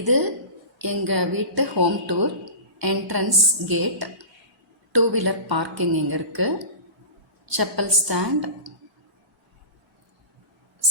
இது எங்கள் வீட்டு home tour. Entrance gate, two wheeler parking இங்கே இருக்குது, செப்பல் ஸ்டாண்ட்,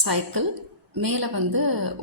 சைக்கிள். மேலே வந்து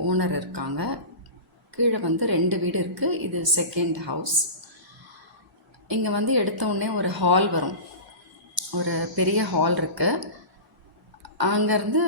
ஓனர் இருக்காங்க, கீழே வந்து 2 வீடு இருக்குது. இது செகண்ட் ஹவுஸ். இங்கே வந்து எடுத்தோடனே ஒரு ஹால் வரும், ஒரு பெரிய ஹால் இருக்குது. அங்கேருந்து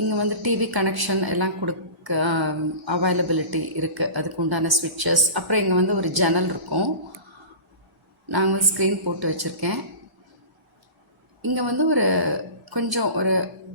இங்கே வந்து டிவி கனெக்ஷன் எல்லாம் கொடுக்க அவைலபிலிட்டி இருக்குது, அதுக்கு உண்டான ஸ்விட்சஸ். அப்புறம் இங்கே வந்து ஒரு ஜன்னல் இருக்கும், நாங்கள் ஸ்க்ரீன் போட்டு வச்சுருக்கேன். இங்கே வந்து கொஞ்சம் ஒரு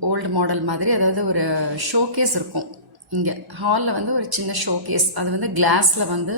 ஓல்டு மாடல் மாதிரி, அதாவது ஒரு ஷோகேஸ் இருக்கும். இங்கே ஹாலில் வந்து ஒரு சின்ன ஷோகேஸ், அது வந்து கிளாஸில் வந்து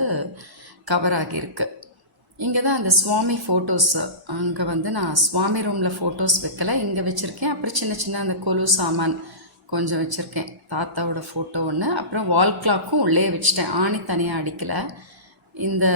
கவர் ஆகியிருக்கு. இங்கே தான் அந்த சுவாமி ஃபோட்டோஸ், அங்கே வந்து நான் சுவாமி ரூமில் ஃபோட்டோஸ் வைக்கலை, இங்கே வச்சுருக்கேன். அப்புறம் சின்ன சின்ன அந்த கொலு சாமான் கொஞ்சம் வச்சுருக்கேன், தாத்தாவோட ஃபோட்டோ ஒன்று. அப்புறம் வால் கிளாக்கும் உள்ளே வச்சுட்டேன், ஆணி தனியாக அடிக்கலை. இந்த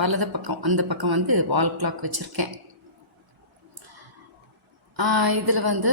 வலது பக்கம், அந்த பக்கம் வந்து வால் கிளாக் வச்சுருக்கேன். இதில் வந்து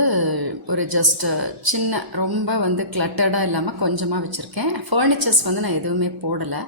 ஒரு ஜஸ்ட் சின்ன, ரொம்ப வந்து கிளட்டர்டாக இல்லாமல் கொஞ்சமாக வச்சுருக்கேன். ஃபர்னிச்சர்ஸ் வந்து நான் எதுவுமே போடலை.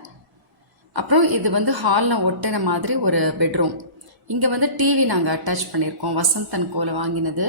அப்புறம் இது வந்து ஹாலில் ஒட்டின மாதிரி ஒரு பெட்ரூம். இங்கே வந்து டிவி நாங்கள் அட்டாச் பண்ணியிருக்கோம், வசந்த் அண்ட் கோல வாங்கினது.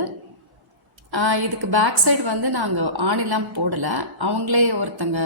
இதுக்கு பேக் சைடு வந்து நாங்கள் ஆணிலாம் போடலை, அவங்களே ஒருத்தங்க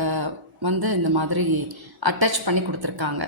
வந்து இந்த மாதிரி அட்டாச் பண்ணி கொடுத்துருக்காங்க.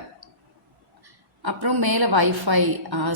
அப்புறம் மேலே வைஃபை,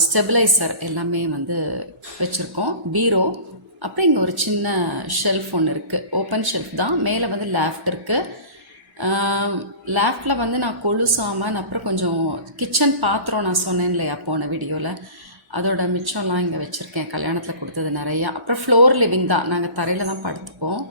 ஸ்டெபிளைசர் எல்லாமே வந்து வச்சுருக்கோம், பீரோ. அப்புறம் இங்கே ஒரு சின்ன ஷெல்ஃப் ஒன்று இருக்குது, ஓப்பன் ஷெல்ஃப் தான். மேலே வந்து லேஃப்ட் இருக்குது. லேஃப்டில் வந்து நான் கொலு சாமான், அப்புறம் கொஞ்சம் கிச்சன் பாத்திரம் நான் சொன்னேன் இல்லையா போன வீடியோவில், அதோட மிச்சம்லாம் இங்கே வச்சுருக்கேன், கல்யாணத்தில் கொடுத்தது நிறையா. அப்புறம் ஃப்ளோர் லிவிங் தான், நாங்கள் தரையில் தான் படுத்துப்போம்.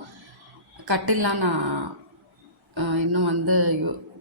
கட்டில்லாம் நான் இன்னும் வந்து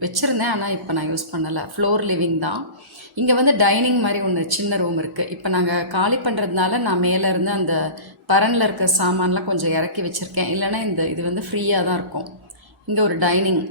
வச்சுருந்தேன், ஆனால் இப்போ நான் யூஸ் பண்ணலை. ஃப்ளோர் லிவிங் தான். இங்கே வந்து டைனிங் மாதிரி ஒன்று சின்ன ரூம் இருக்குது. இப்போ நாங்கள் காலி பண்ணுறதுனால நான் மேலே இருந்து அந்த பரனில் இருக்க சாமான்லாம் கொஞ்சம் இறக்கி வச்சுருக்கேன், இல்லைன்னா இது வந்து ஃப்ரீயாக தான் இருக்கும். இங்கே ஒரு டைனிங்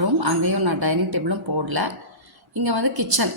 ரூம், அங்கேயும் நான் டைனிங் டேபிளும் போடல. இங்கே வந்து கிச்சன்,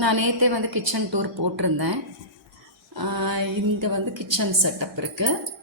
நான் நேற்றே வந்து கிச்சன் டூர் போட்டிருந்தேன். இங்கே வந்து கிச்சன் செட்டப் இருக்குது.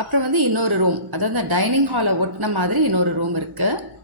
அப்புறம் வந்து இன்னொரு ரூம், அதாவது டைனிங் ஹாலை ஒட்டின மாதிரி இன்னொரு ரூம் இருக்குது.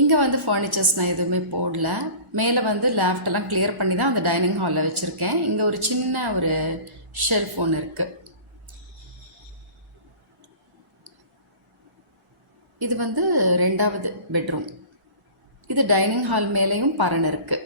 இங்கே வந்து ஃபர்னிச்சர்ஸ் நான் எதுவுமே போடல. மேலே வந்து லேஃப்டெல்லாம் கிளியர் பண்ணி தான் அந்த டைனிங் ஹாலில் வச்சுருக்கேன். இங்கே ஒரு சின்ன ஒரு ஷெல்ஃப் ஒன்று இருக்குது. இது வந்து 2வது பெட்ரூம். இது டைனிங் ஹால் மேலேயும் பரண் இருக்குது.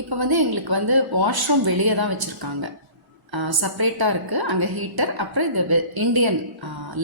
இப்போ வந்து எங்களுக்கு வந்து வாஷ்ரூம் வெளியே தான் வச்சுருக்காங்க, செப்ரேட்டாக இருக்குது. அங்கே ஹீட்டர், அப்புறம் இது இண்டியன்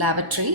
லேபட்ரி.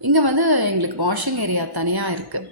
இங்கே வந்து எங்களுக்கு வாஷிங் ஏரியா தனியாக இருக்குது,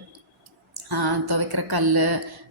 துவைக்கிற கல்,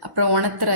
அப்புறம் உணர்த்துற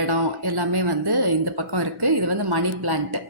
இடம் எல்லாமே வந்து இந்த பக்கம் இருக்குது. இது வந்து மணி பிளான்ட்டு,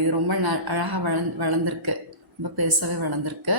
இது ரொம்ப அழகாக வளர்ந்துருக்கு, ரொம்ப பெருசாகவே வளர்ந்துருக்கு.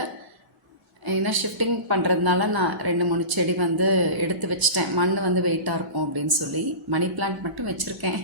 ஏன்னா ஷிஃப்டிங் பண்ணுறதுனால நான் 2-3 செடி வந்து எடுத்து வச்சிட்டேன், மண் வந்து வெயிட்டாக இருக்கும் அப்படின்னு சொல்லி. மணி பிளான்ட் மட்டும் வச்சுருக்கேன்.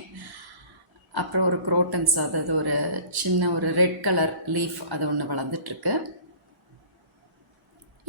அப்புறம் ஒரு குரோட்டன்ஸ், அதாவது ஒரு சின்ன ஒரு ரெட் கலர் லீஃப், அது ஒன்று வளர்ந்துட்டுருக்கு.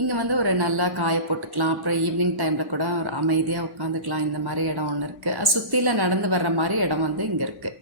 இங்கே வந்து ஒரு நல்லா காய போட்டுக்கலாம், அப்புறம் ஈவினிங் டைமில் கூட ஒரு அமைதியாக உட்காந்துக்கலாம், இந்த மாதிரி இடம் ஒன்று இருக்குது. சுற்றியில் நடந்து வர்ற மாதிரி இடம் வந்து இங்கே இருக்குது.